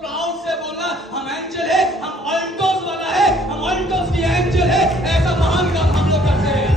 Proud से बोलना हम एंजल है, हम ऑल्टोस वाला है, हम ऑल्टोस की एंजल है, ऐसा महान काम हम लोग करते हैं।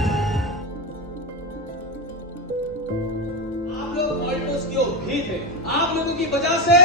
आप लोग ऑल्टोस की भीत है, आप लोगों की वजह से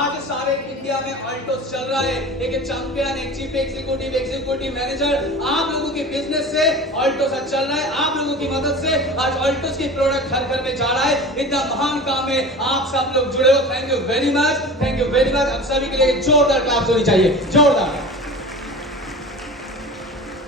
आज सारे इंडिया में ऑल्टोस चल रहा है। एक चैंपियन, एक चीफ एग्जीक्यूटिव, एग्जीक्यूटिव मैनेजर, आप लोगों के बिजनेस से ऑल्टोस आज चल रहा है। आप लोगों की मदद से आज ऑल्टोस की प्रोडक्ट घर घर में जा रहा है। इतना महान काम में आप सब लोग जुड़े हो। Thank you very much, thank you very much. आप सभी के लिए जोरदार क्लैप्स होनी चाहिए, जोरदार।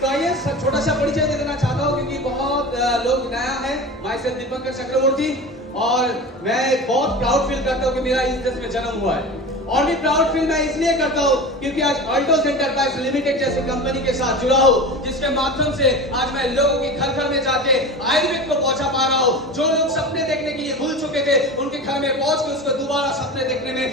तो आइए छोटा सा परिचय दे देना चाहता हूँ क्योंकि बहुत लोग नया है। माय सेल्फ दीपंकर चक्रवर्ती, और मैं बहुत प्राउड फील करता हूँ कि मेरा इस देश में जन्म हुआ है। और भी प्राउड फील मैं इसलिए करता हूँ क्योंकि आज ऑल्टोस एंटरप्राइज लिमिटेड जैसी कंपनी के साथ जुड़ा हूँ, जिसके माध्यम से आज मैं लोगों के घर घर में जाके आयुर्वेद को पहुंचा पा रहा हूँ। जो लोग सपने देखने के लिए भूल चुके थे, उनके घर में पहुंच के उसको दोबारा सपने देखने में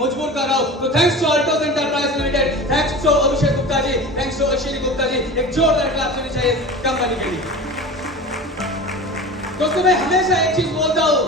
मजबूर कर रहा हूँ। तो thanks to Altos Enterprise Limited, thanks to Abhishek Gupta ji, thanks to Ashwini Gupta ji. एक जोरदार क्लैप्स होनी चाहिए कंपनी के लिए। दोस्तों, मैं हमेशा एक चीज बोलता हूँ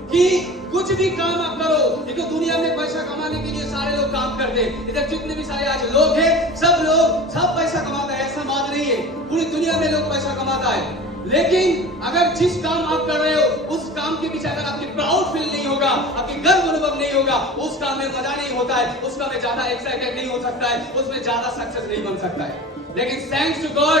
कि कुछ भी काम आप करो, देखो दुनिया में पैसा कमाने के लिए सारे लोग काम करते हैं। इधर जितने भी सारे आज लोग हैं, सब पैसा कमाता है, ऐसा बात नहीं है। पूरी दुनिया में लोग पैसा कमाता है, लेकिन अगर जिस काम आप कर रहे हो उस काम के पीछे अगर आपकी प्राउड फील नहीं होगा, आपकी गर्व अनुभव नहीं होगा, उस काम में मजा नहीं होता है, उस काम में ज्यादा एक्साइटेड नहीं हो सकता है, उसमें ज्यादा सक्सेस नहीं बन सकता है। लेकिन thanks to God,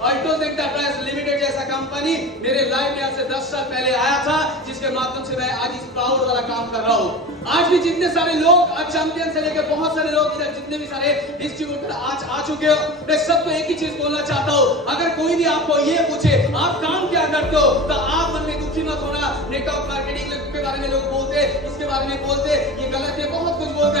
Altos Enterprise Limited जैसा कंपनी मेरे लाइफ में आज से 10 साल पहले आया था, जिसके माध्यम से मैं आज इस प्राउड वाला काम कर रहा हूँ। आज भी जितने सारे लोग, आज चैंपियन से लेकर बहुत सारे लोग इधर जितने भी सारे डिस्ट्रीब्यूटर आज आ चुके हो, मैं सबको एक ही चीज बोलना चाहता हूँ। अगर कोई भी आपको ये पूछे आप काम क्या करते हो, तो आप मन में दुखी मत होना। नेटवर्क मार्केटिंग के बारे में लोग बोलते, इसके बारे में बोलते, ये गलत है, बहुत कुछ बोलते।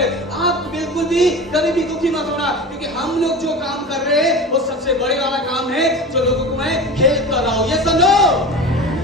आप बिल्कुल भी कभी भी दुखी मत होना, क्योंकि हम लोग जो काम कर रहे हैं वो सबसे बड़े वाला काम है, जो लोगों को मैं हेल्प कर रहा हूँ। ये सुनो,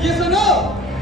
ये सुनो,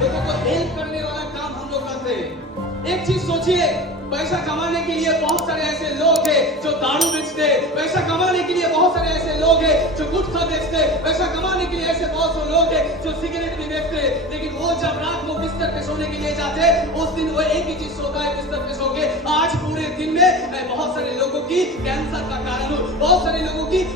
लोगों को हेल्प करने वाला काम हम लोग करते हैं। एक चीज सोचिए, पैसा कमाने के लिए बहुत सारे ऐसे लोग हैं जो दारू बेचते, पैसा कमाने के लिए बहुत सारे ऐसे लोग हैं जो गुटखा बेचते, पैसा कमाने के लिए ऐसे बहुत से लोग हैं जो सिगरेट भी बेचते, लेकिन वो जब रात को बिस्तर पे सोने के लिए जाते, उस दिन वो एक ही चीज सोता है, बिस्तर पे सो के। आज पूरे दिन में मैं बहुत सारे लोगों की कैंसर का कारण हूँ, बहुत सारे लोगों की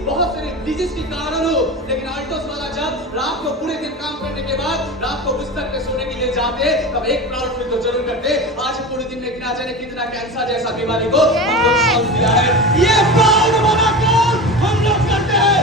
बहुत सारे डिजीज की कारण हूँ, लेकिन ऑल्टोस वाला जब रात को पूरे दिन काम करने के बाद रात को बिस्तर पे सोने के लिए जाते, तब एक प्राउड फील तो जरूर करते, आज पूरे दिन में कितना जाने कितना कैंसर जैसा बीमारी को हम लोग सॉल्व किया है। ये प्राउड वाला काम हम लोग करते हैं।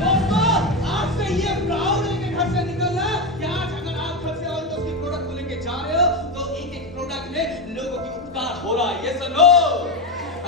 दोस्तों, आज से ये प्राउड लेके घर से निकलना कि आज अगर आप घर से ऑल्टोस की प्रोडक्ट को लेके जा रहे हो, तो एक एक प्रोडक्ट में लोगों की उपकार हो रहा है। ये सुनो,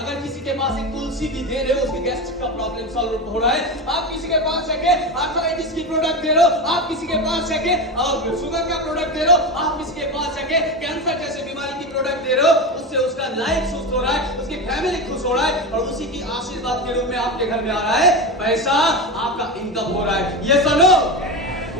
अगर किसी के पास एक तुलसी भी दे रहे हो, उसके गैस्ट्रिक का प्रॉब्लम सॉल्व हो रहा है। आप किसी के पास जाके आर्थराइटिस की प्रोडक्ट दे रहे हो, आप किसी के पास जाके और शुगर का प्रोडक्ट दे रहे हो, आप किसी के पास जाके कैंसर जैसे बीमारी की प्रोडक्ट दे रहे हो, उससे उसका लाइफ सुस्त हो रहा है, उसकी फैमिली खुश हो रहा है, और उसी की आशीर्वाद के रूप में आपके घर में आ रहा है पैसा, आपका इनकम हो रहा है। ये सुनो,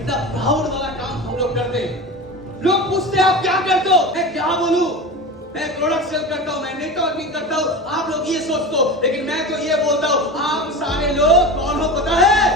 इतना प्राउड वाला काम हम लोग करते हैं। लोग पूछते हैं आप क्या करते हो, मैं क्या बोलूं, मैं प्रोडक्ट सेल करता हूं, मैं नेटवर्किंग करता हूं। आप लोग ये सोचते हो, लेकिन मैं तो ये बोलता हूं, आप सारे लोग कौन हो पता है?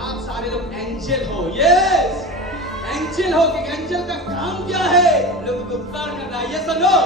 आप सारे लोग एंजल हो। यस, एंजल हो। कि एंजल का काम क्या है? लोगों को उपकार करना है। ये सुनो,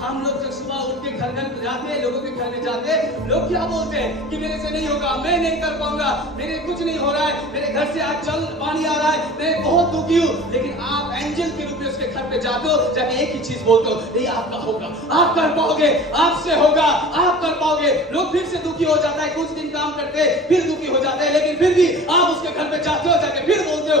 हम लोग जब सुबह उठ के घर घर जाते हैं, लोगों के घर में जाते हैं, लोग क्या बोलते हैं कि मेरे से नहीं होगा, मैं नहीं कर पाऊंगा, मेरे कुछ नहीं हो रहा है, मेरे घर से आज जल पानी आ रहा है, मैं बहुत दुखी हूँ। लेकिन आप एंजल के रूप में उसके घर पे जाते हो, जाके एक ही चीज बोलते हो, ये आपका होगा, आप कर पाओगे, आपसे होगा, आप कर पाओगे। लोग फिर से दुखी हो जाता है, कुछ दिन काम करते हैं फिर दुखी हो जाते हैं, लेकिन फिर भी आप उसके घर पे जाते हो, जाके फिर बोलते हो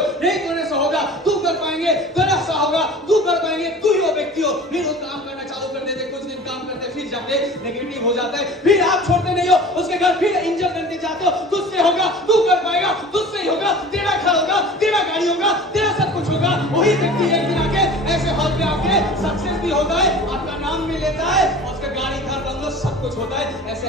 नहीं करने से होगा, तू कर पाएंगे, तेरा सा होगा, तू कर पाएंगे, तू ही वो व्यक्ति हो। फिर वो काम करना चालू कर देते, कुछ दिन काम करते, फिर जाके नेगेटिव हो जाता है, फिर आप छोड़ते नहीं हो, उसके घर फिर इंजन करते जाते हो, तुझसे होगा, तू कर पाएगा, तुझसे ही होगा, तेरा घर होगा, तेरा गाड़ी होगा, तेरा सब कुछ होगा। वही व्यक्ति एक दिन आके ऐसे हॉल पे आके सक्सेस भी होता है, आपका नाम भी लेता है, उसका गाड़ी घर बंगलो सब कुछ होता है। ऐसे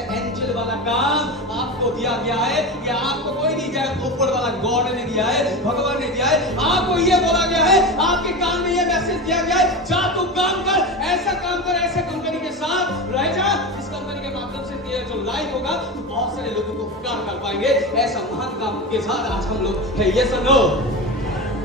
एंजल वाला काम आपको दिया गया है, या आपको कोई नहीं दिया, ऊपर वाला गॉड ने दिया है, भगवान ने दिया है। आपको ये बोला गया है, आपके कान में ये मैसेज दिया गया है, जा तू काम कर, ऐसा काम कर, ऐसे कंपनी के साथ रह जा, इस कंपनी के माध्यम से तेरा जो लाइफ होगा तो बहुत सारे लोगों को उपकार कर पाएंगे। ऐसा महान काम के साथ आज हम लोग है। ये सुनो,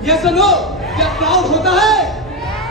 ये सुनो, क्या प्राउड होता है?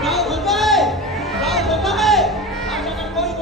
प्राउड होता है, प्राउड होता है। आज अगर कोई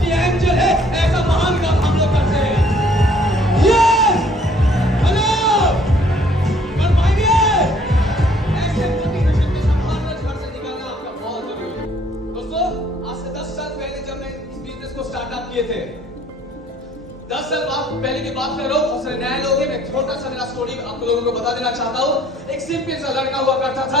आप लोगों को बता देना चाहता हूँ, एक सिंपल सा लड़का हुआ करता था।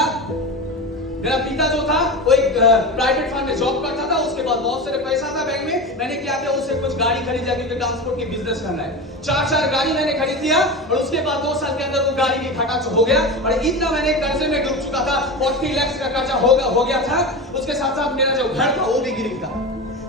मेरा पिता जो था वो एक प्राइवेट फर्म में जॉब करता था। उसके बाद बहुत सारे पैसा था बैंक में। मैंने क्या किया, उससे कुछ गाड़ी खरीद लिया क्योंकि ट्रांसपोर्ट की बिजनेस करना है। 4 गाड़ी मैंने खरीद लिया और उसके बाद 2 साल के अंदर वो गाड़ी की घाटा हो गया और इतना मैंने कर्जे में डूब चुका था। 40 लाख का कर्जा हो गया था। उसके साथ साथ मेरा जो घर था वो भी गिर गया था।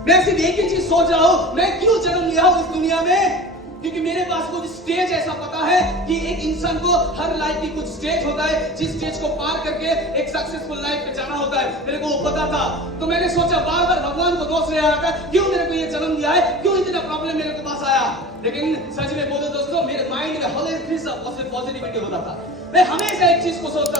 मैं सिर्फ एक ही चीज सोच रहा हूं, मैं क्यों जन्म लिया हूं इस दुनिया में? क्योंकि मेरे पास कुछ स्टेज ऐसा पता है कि एक इंसान को हर लाइफ की कुछ स्टेज होता है, जिस स्टेज को पार करके एक सक्सेसफुल लाइफ पे जाना होता है। मेरे को वो पता था, तो मैंने सोचा बार बार भगवान को दोष ले रहा था, क्यों मेरे को ये जन्म दिया है, क्यों इतना प्रॉब्लम मेरे को पास आया। लेकिन सच में बोलो दोस्तों, मेरे माइंड में हमेशा पॉजिटिविटी होता था। मैं हमेशा एक चीज को सोचता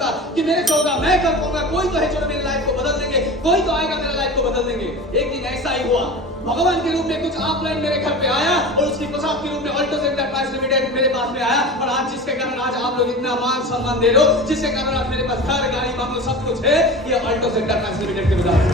था कि मेरे जो होगा मैं कर पाऊंगा, कोई तो है जो मेरी लाइफ को बदल देंगे, कोई तो आएगा मेरा लाइफ को बदल देंगे। एक दिन ऐसा ही हुआ, भगवान के रूप में कुछ ऑफलाइन मेरे घर पे आया और उसकी प्रसाद के रूप में अल्टोस एंटरप्राइज लिमिटेड मेरे पास में आया। और आज जिसके कारण आज आप लोग इतना मान सम्मान दे रहे हो, जिसके कारण आज मेरे पास घर गाड़ी मामलो सब कुछ है, ये अल्टोस एंटरप्राइज लिमिटेड के वजह से।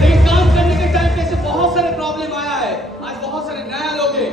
लेकिन काम करने के टाइम पे से बहुत सारे प्रॉब्लम आया है। आज बहुत सारे नया लोग हैं,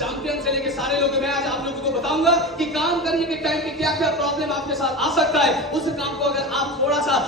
चैंपियन से लेके सारे लोग। मैं आज आप लोगों को बताऊंगा कि काम करने के टाइम पे क्या क्या प्रॉब्लम आपके साथ आ सकता है। उस काम को अगर आप थोड़ा सा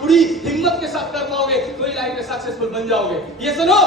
पूरी हिम्मत के साथ कर पाओगे तो ही लाइफ में सक्सेसफुल बन जाओगे। ये सुनो,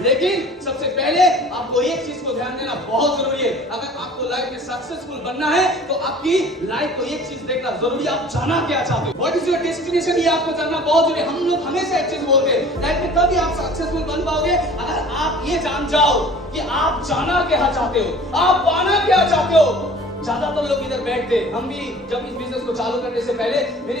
लेकिन सबसे पहले आपको एक चीज को ध्यान देना बहुत जरूरी है। अगर आपको लाइफ में सक्सेसफुल बनना है तो आपकी लाइफ को एक चीज देखना जरूरी है, आप जाना क्या चाहते हो, व्हाट इज योर डेस्टिनेशन, ये आपको जानना बहुत जरूरी है। हम लोग हमेशा एक चीज बोलते हैं लाइफ में, तभी आप सक्सेसफुल बन पाओगे अगर आप ये जान जाओ कि आप जाना क्या चाहते हो, आप पाना क्या चाहते हो। ज्यादातर लोग इधर बैठते, हम भी जब इस बिजनेस को चालू करने से पहले मेरे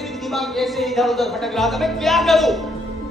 भी दिमाग ऐसे इधर उधर भटक रहा था, मैं क्या करूं,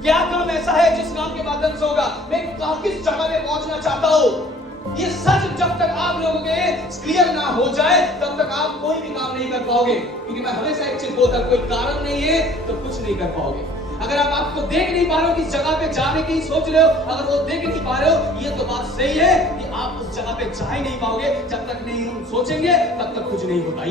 क्या काम ऐसा है जिस काम के माध्यम से होगा, मैं किस जगह पे पहुंचना चाहता हूं। ये सच जब तक आप लोगों के क्लियर ना हो जाए तब तक आप कोई भी काम नहीं कर पाओगे। क्योंकि मैं हमेशा एक चीज बोलता, कोई कारण नहीं है तो कुछ नहीं कर पाओगे। अगर आप आपको देख नहीं पा रहे हो किस जगह पे जाने की सोच रहे हो, अगर वो देख नहीं पा रहे हो, ये तो बात सही है कि आप उस जगह पे जा ही नहीं पाओगे। जब तक नहीं हम सोचेंगे तब तक कुछ नहीं होता।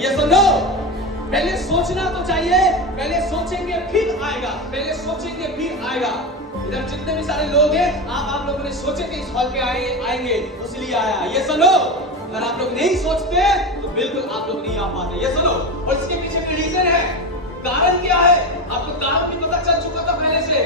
ये समझो, पहले सोचना तो चाहिए, पहले सोचेंगे फिर आएगा, पहले सोचेंगे फिर आएगा। इधर जितने भी सारे लोग हैं, आप लोगों ने सोचे कि इस हॉल पे आएंगे इसलिए आया। ये सुनो, अगर आप लोग नहीं सोचते तो बिल्कुल आप लोग नहीं आ पाते। ये सुनो, और इसके पीछे भी रीजन है, कारण क्या है आपको कारण भी पता चल चुका था पहले से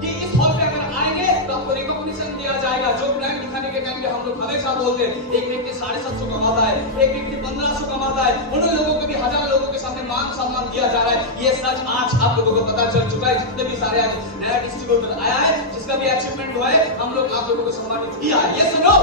कि इस हॉल पे अगर आएंगे तो आपको रिकॉग्निशन दिया जाएगा। जो ब्रांड दिखाने के टाइम पे हम लोग हमेशा बोलते हैं, एक व्यक्ति 750 कमाता है, एक व्यक्ति 1500 कमाता है, उन लोगों को भी 1000 लोगों के सामने मान सम्मान दिया जा रहा है। ये सच आज आप लोगों को पता चल चुका है। जितने भी सारे आज नया डिस्ट्रीब्यूटर आया है, जिसका भी अचीवमेंट हुआ है, हम लोग आप लोगों को सम्मानित किया है। ये सुनो,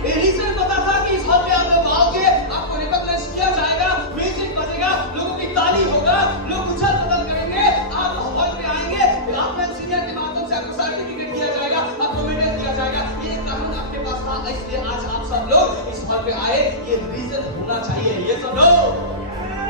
रीजन पता था कि इस हॉल पे आप लोग आओगे, आपको रिकॉग्नाइज किया जाएगा, म्यूजिक बजेगा, लोगों की ताली होगा, लोग उछल बदल करेंगे, आप हॉल पे आएंगे, आप सीनियर के माध्यम से आपको सर्टिफिकेट दिया जाएगा, आपको मेडल दिया जाएगा। ये कारण आपके पास था, इसलिए आज आप सब लोग इस हॉल पे आए। ये रीजन होना चाहिए। ये सब लोग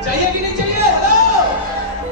चाहिए कि नहीं चाहिए? हेलो,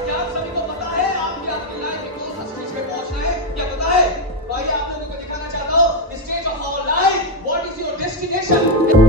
क्या आप सभी को पता है आपकी लाइफ में कौन सा स्टेज पे पहुंचना है? क्या पता है? तो आइए आप लोगों को दिखाना चाहता हूं, stage of our life, what is your destination.